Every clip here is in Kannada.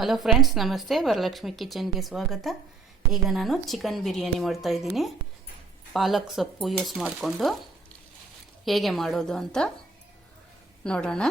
ಹಲೋ ಫ್ರೆಂಡ್ಸ್, ನಮಸ್ತೆ. ವರಲಕ್ಷ್ಮಿ ಕಿಚನ್ಗೆ ಸ್ವಾಗತ. ಈಗ ನಾನು ಚಿಕನ್ ಬಿರಿಯಾನಿ ಮಾಡ್ತಾ ಇದ್ದೀನಿ. ಪಾಲಕ್ ಸೊಪ್ಪು ಯೂಸ್ ಮಾಡಿಕೊಂಡು ಹೇಗೆ ಮಾಡೋದು ಅಂತ ನೋಡೋಣ.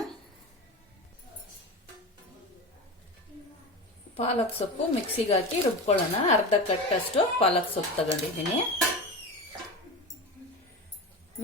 ಪಾಲಕ್ ಸೊಪ್ಪು ಮಿಕ್ಸಿಗೆ ಹಾಕಿ ರುಬ್ಕೊಳ್ಳೋಣ. ಅರ್ಧ ಕಟ್ಟಷ್ಟು ಪಾಲಕ್ ಸೊಪ್ಪು ತಗೊಂಡಿದ್ದೀನಿ.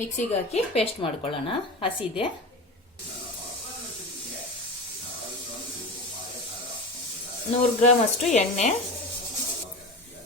ಮಿಕ್ಸಿಗೆ ಹಾಕಿ ಪೇಸ್ಟ್ ಮಾಡ್ಕೊಳ್ಳೋಣ. ಹಸಿದೆ. 100 ಗ್ರಾಮ್ ಅಷ್ಟು ಎಣ್ಣೆ,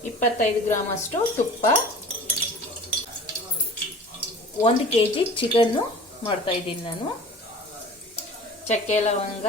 25 ಗ್ರಾಮ್ ಅಷ್ಟು ತುಪ್ಪ, 1 kg ಚಿಕನ್ನು ಮಾಡ್ತಾ ಇದ್ದೀನಿ ನಾನು. ಚಕ್ಕೆ, ಲವಂಗ,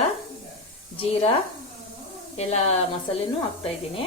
ಜೀರಾ ಎಲ್ಲ ಮಸಾಲೆನೂ ಹಾಕ್ತಾ ಇದ್ದೀನಿ.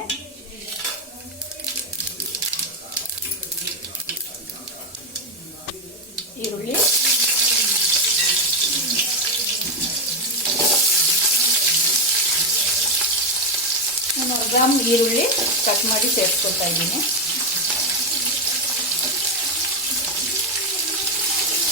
ಈರುಳ್ಳಿ, ಗ್ರಾಮ್ ಈರುಳ್ಳಿ ಕಟ್ ಮಾಡಿ ಸೇರಿಸ್ಕೊತಾ ಇದ್ದೀನಿ.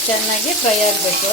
ಚೆನ್ನಾಗಿ ಫ್ರೈ ಆಗಬೇಕು.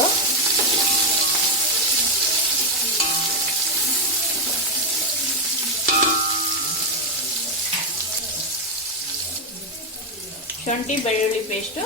ಶುಂಠಿ ಬೆಳ್ಳುಳ್ಳಿ ಪೇಸ್ಟು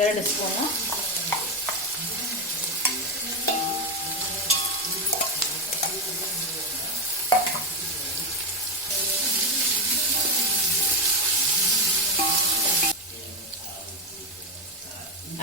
2 ಸ್ಪೂನು,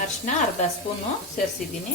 ಅರಿಶಿನ ಅರ್ಧ ಸ್ಪೂನು ಸೇರಿಸಿದ್ದೀನಿ.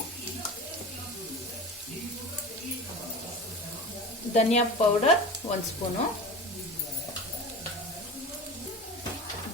ಧನಿಯಾ powder 1 spoon,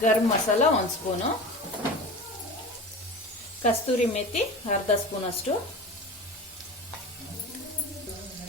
garam masala 1 spoon, ಕಸ್ತೂರಿ ಮೇಥಿ ಅರ್ಧ ಸ್ಪೂನ್ ಅಷ್ಟು,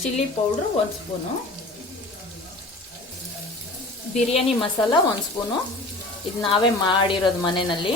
chilli powder 1 spoon, biryani masala 1 spoon. ಇದು ನಾವೇ ಮಾಡಿರೋದು ಮನೆಯಲ್ಲಿ.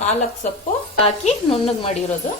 ಪಾಲಕ್ ಸೊಪ್ಪು ಹಾಕಿ ನುಣ್ಣಗೆ ಮಾಡಿರೋದು.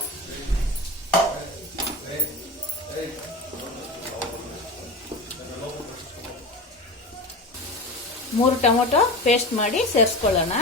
ಮೂರು ಟೊಮೊಟೊ ಪೇಸ್ಟ್ ಮಾಡಿ ಸೇರಿಸ್ಕೊಳ್ಳೋಣ.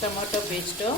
ಟೊಮೊಟೊ ಪೇಸ್ಟು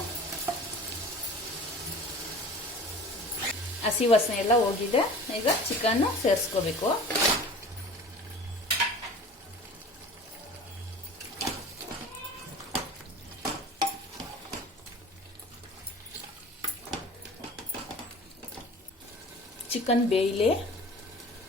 ಹಸಿ ವಾಸನೆ ಎಲ್ಲ ಹೋಗಿದೆ. ಈಗ ಚಿಕನ್ ಸೇರಿಸ್ಕೋಬೇಕು. ಚಿಕನ್ ಬೇಯಲಿ.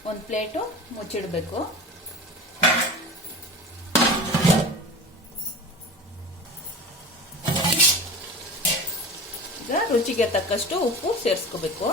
1 ಪ್ಲೇಟು ಮುಚ್ಚಿಡಬೇಕು. ಈಗ ರುಚಿಗೆ ತಕ್ಕಷ್ಟು ಉಪ್ಪು ಸೇರಿಸ್ಕೋಬೇಕು.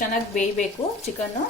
ಚೆನ್ನಾಗಿ ಬೇಯಬೇಕು ಚಿಕನ್ನು.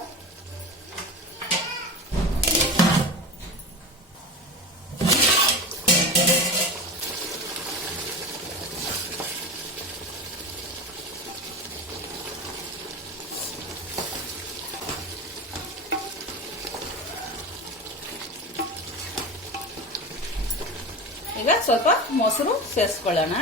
ಈಗ ಸ್ವಲ್ಪ ಮೊಸರು ಸೇರಿಸ್ಕೊಳ್ಳೋಣ.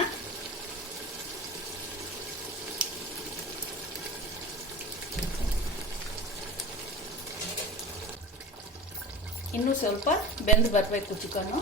ಇನ್ನು ಸ್ವಲ್ಪ ಬೆಂದು ಬರಬೇಕು ಚಿಕನ್ನು.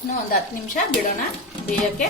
ಇನ್ನು ಒಂದು 10 ನಿಮಿಷ ಬಿಡೋಣ ಬೇಯಕ್ಕೆ.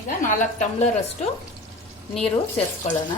ಈಗ 4 ಟಂಬ್ಲರ್ ಅಷ್ಟು ನೀರು ಸೇರಿಸ್ಕೊಳ್ಳೋಣ.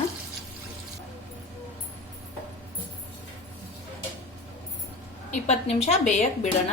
ಇಪ್ಪತ್ತು ನಿಮಿಷ ಬೇಯಕ್ಕೆ ಬಿಡೋಣ.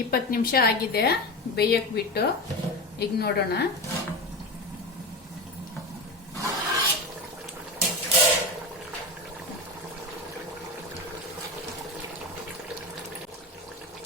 20 ನಿಮಿಷ ಆಗಿದೆ ಬೇಯಕ್ಕೆ ಬಿಟ್ಟು. ಈಗ ನೋಡೋಣ.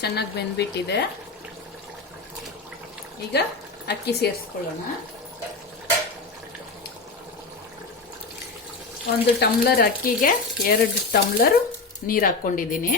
ಚೆನ್ನಾಗಿ ಬೆಂದ್ಬಿಟ್ಟಿದೆ. ಈಗ ಅಕ್ಕಿ ಸೇರಿಸ್ಕೊಳ್ಳೋಣ. 1 ಟಂಬ್ಲರ್ ಅಕ್ಕಿಗೆ 2 ಟಂಬ್ಲರ್ ನೀರು ಹಾಕ್ಕೊಂಡಿದ್ದೀನಿ.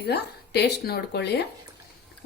ಈಗ ಟೇಸ್ಟ್ ನೋಡ್ಕೊಳ್ಳಿ,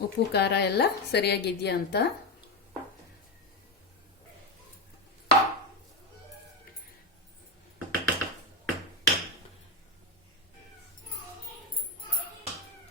ಉಪ್ಪು ಖಾರ ಎಲ್ಲ ಸರಿಯಾಗಿದೆಯಾ ಅಂತ.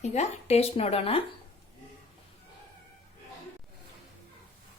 ಈಗ ಟೇಸ್ಟ್ ನೋಡೋಣ.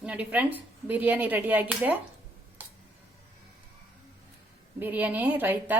ನೋಡಿ ಫ್ರೆಂಡ್ಸ್, ಬಿರಿಯಾನಿ ರೆಡಿ ಆಗಿದೆ. ಬಿರಿಯಾನಿ, ರೈತ,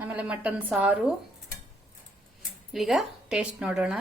ಆಮೇಲೆ ಮಟನ್ ಸಾರು. ಈಗ ಟೇಸ್ಟ್ ನೋಡೋಣ.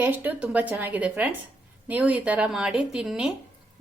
ಟೇಸ್ಟು ತುಂಬ ಚೆನ್ನಾಗಿದೆ ಫ್ರೆಂಡ್ಸ್. ನೀವು ಈ ಥರ ಮಾಡಿ ತಿನ್ನಿ.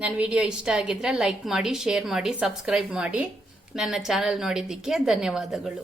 ನನ್ನ ವಿಡಿಯೋ ಇಷ್ಟ ಆಗಿದ್ರೆ ಲೈಕ್ ಮಾಡಿ, ಶೇರ್ ಮಾಡಿ, ಸಬ್ಸ್ಕ್ರೈಬ್ ಮಾಡಿ. ನನ್ನ ಚಾನಲ್ ನೋಡಿದ್ದಕ್ಕೆ ಧನ್ಯವಾದಗಳು.